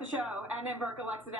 the show, Adnan Burke, Alexa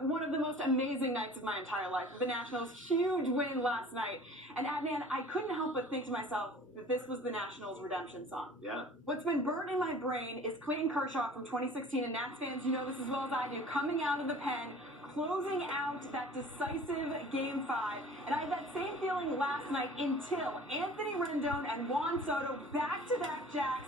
one of the most amazing nights of my entire life. The Nationals' huge win last night. And Adnan, I couldn't help but think to myself that this was the Nationals' redemption song. Yeah. What's been burned in my brain is Clayton Kershaw from 2016, and Nats fans, you know this as well as I do, coming out of the pen, closing out that decisive Game 5. And I had that same feeling last night until Anthony Rendon and Juan Soto back-to-back jacks,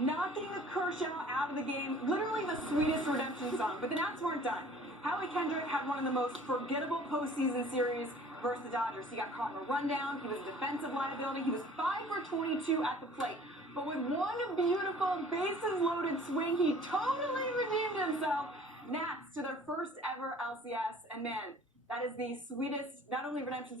knocking Kershaw out of the game. Literally the sweetest redemption song. But the Nats weren't done. Howie Kendrick had one of the most forgettable postseason series versus the Dodgers. He got caught in a rundown. He was a defensive liability. He was 5 for 22 at the plate. But with one beautiful bases-loaded swing, he totally redeemed himself. Nats to their first ever LCS. And man, that is the sweetest, not only redemption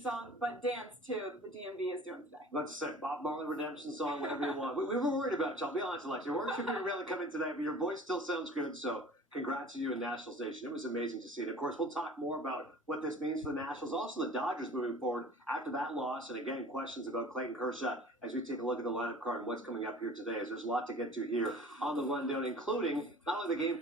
song, but dance, too, that the DMV is doing today. Let's say Bob Marley redemption song, whatever you want. We were worried about you. I'll be honest, Alexa. We weren't sure if you were able to come in today, but your voice still sounds good, so congrats to you and National Station. It was amazing to see it. Of course, we'll talk more about what this means for the Nationals, also the Dodgers moving forward after that loss. And again, questions about Clayton Kershaw as we take a look at the lineup card and what's coming up here today, as there's a lot to get to here on the rundown, including not only the Game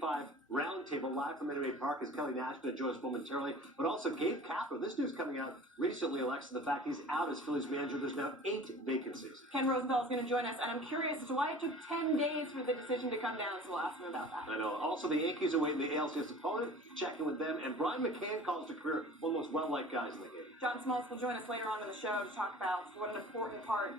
5 roundtable live from Minute Maid Park, as Kelly Nash will join us momentarily, but also Gabe Kapler. This news coming out recently, Alexa, the fact he's out as Phillies manager. There's now 8 vacancies. Ken Rosenthal is going to join us, and I'm curious as to why it took 10 days for the decision to come down, so we'll ask him about that. I know. Also, the Yankees are waiting the ALCS opponent, checking with them, and Brian McCann calls the career one of the most well-liked guys in the game. John Smoltz will join us later on in the show to talk about what an important part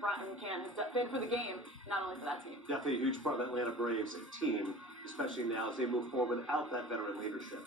Brian McCann has been for the game, not only for that team. Definitely a huge part of the Atlanta Braves team, especially now as they move forward without that veteran leadership.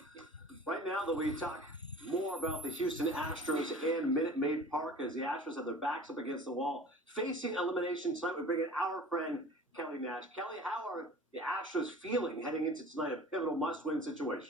Right now, though, we talk more about the Houston Astros and Minute Maid Park as the Astros have their backs up against the wall, facing elimination tonight. We bring in our friend Kelly Nash. Kelly, how are the Astros feeling heading into tonight, a pivotal must-win situation?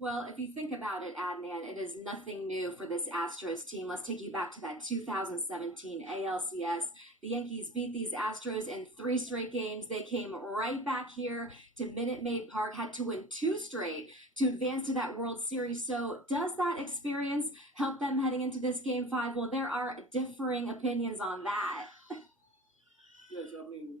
Well, if you think about it, Adnan, it is nothing new for this Astros team. Let's take you back to that 2017 ALCS. The Yankees beat these Astros in 3 straight games. They came right back here to Minute Maid Park, had to win 2 straight to advance to that World Series. So does that experience help them heading into this Game 5? Well, there are differing opinions on that. Yes, I mean,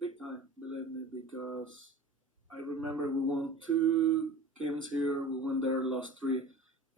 big time, believe me, because I remember we won 2 games here, we went there, lost 3,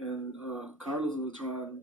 and Carlos Beltran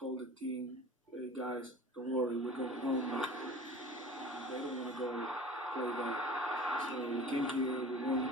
told the team, hey guys, don't worry, we're going home now. They don't want to go play that. So we came here, we won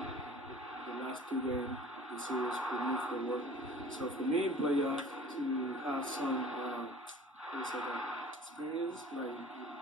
the last 2 games, the series, we moved forward. So for me in playoff, to have some experience, like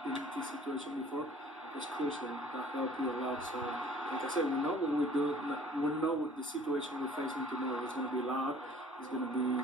been in this situation before, was crucial. That helped you a lot. So, like I said, we know what we do. We know what the situation we're facing tomorrow. It's going to be loud. It's going to be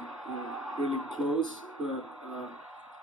really close. But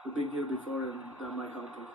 we've been here before, and that might help us.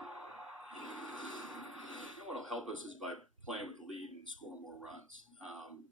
You know what will help us is by playing with the lead and scoring more runs.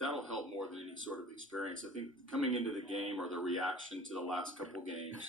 That'll help more than any sort of experience. I think coming into the game or the reaction to the last couple games,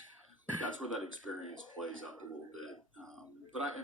that's where that experience plays up a little bit. But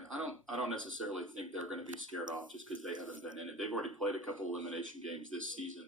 I don't necessarily think they're going to be scared off just because they haven't been in it. They've already played a couple elimination games this season.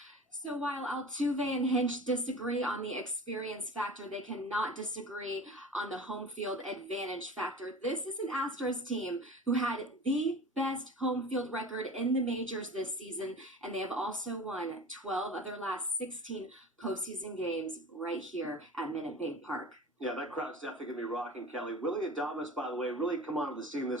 So while Altuve and Hinch disagree on the experience factor, they cannot disagree on the home field advantage factor. This is an Astros team who had the best home field record in the majors this season, and they have also won 12 of their last 16 postseason games right here at Minute Maid Park. Yeah, that crowd's definitely going to be rocking, Kelly. Willy Adames, by the way, really come onto the scene this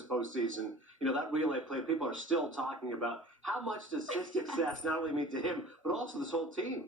postseason. You know, that relay play, people are still talking about how much does his success not only mean to him, but also this whole team.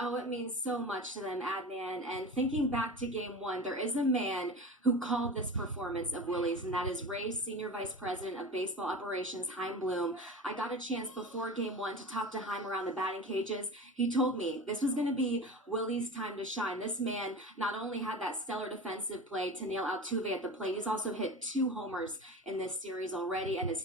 Oh, it means so much to them, Adnan. And thinking back to Game 1, there is a man who called this performance of Willie's, and that is Rays Senior Vice President of Baseball Operations, Chaim Bloom. I got a chance before Game 1 to talk to Chaim around the batting cages. He told me this was going to be Willie's time to shine. This man not only had that stellar defensive play to nail Altuve at the plate, he's also hit 2 homers in this series already, and his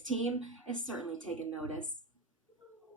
team is certainly taking notice.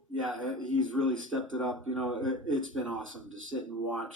Yeah, he's really stepped it up. You know, it's been awesome to sit and watch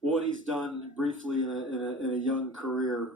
what he's done briefly in a young career.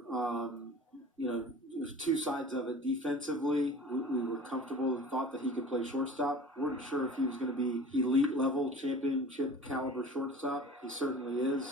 You know, there's two sides of it. Defensively, we were comfortable and thought that he could play shortstop. Weren't sure if he was going to be elite level, championship caliber shortstop. He certainly is.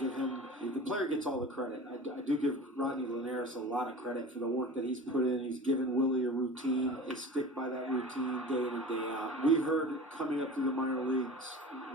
The player gets all the credit. I do give Rodney Linares a lot of credit for the work that he's put in. He's given Willie a routine. They stick by that routine day in and day out. We heard coming up through the minor leagues,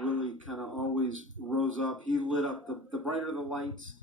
Willie kind of always rose up. He lit up the brighter the lights,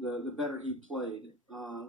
the better he played.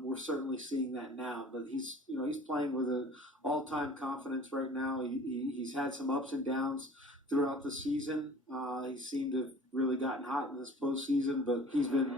We're certainly seeing that now, but he's playing with an all-time confidence right now. He's had some ups and downs throughout the season. He seemed to have really gotten hot in this postseason, but he's been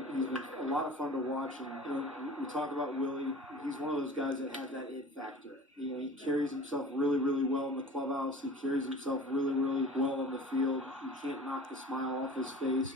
a lot of fun to watch. And we talk about Willie. He's one of those guys that has that it factor. He carries himself really, really well in the clubhouse. He carries himself really, really well on the field. You can't knock the smile off his face.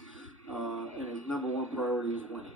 And his number one priority is winning.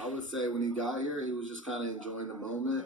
I would say when he got here, he was just kind of enjoying the moment,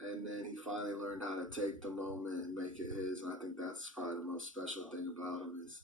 and then he finally learned how to take the moment and make it his. And I think that's probably the most special thing about him is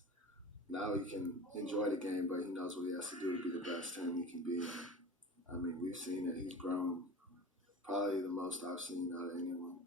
now he can enjoy the game, but he knows what he has to do to be the best team he can be. And, I mean, we've seen it. He's grown probably the most I've seen out of anyone.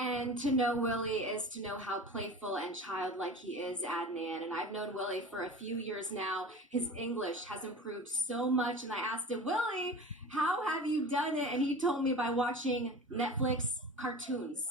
And to know Willie is to know how playful and childlike he is, Adnan. And I've known Willie for a few years now. His English has improved so much. And I asked him, Willie, how have you done it? And he told me by watching Netflix cartoons.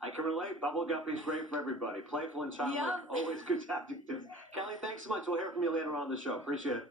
I can relate. Bubble Guppy's great for everybody. Playful and childlike. Yep. Always good adjectives. Kelly, thanks so much. We'll hear from you later on the show. Appreciate it.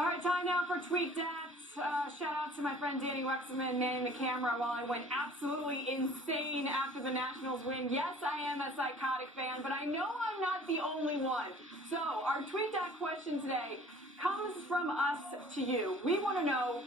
All right, time now for Tweet Dats. Shout out to my friend Danny Wexman manning the camera while I went absolutely insane after the Nationals win. Yes, I am a psychotic fan, but I know I'm not the only one. So our Tweet Dat question today comes from us to you. We want to know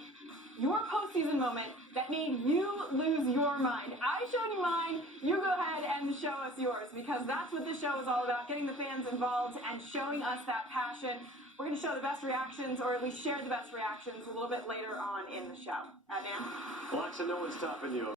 your postseason moment that made you lose your mind. I showed you mine. You go ahead and show us yours, because that's what this show is all about, getting the fans involved and showing us that passion. We're going to show the best reactions, or at least share the best reactions, a little bit later on in the show. Adnan? Alexa, no one's stopping you.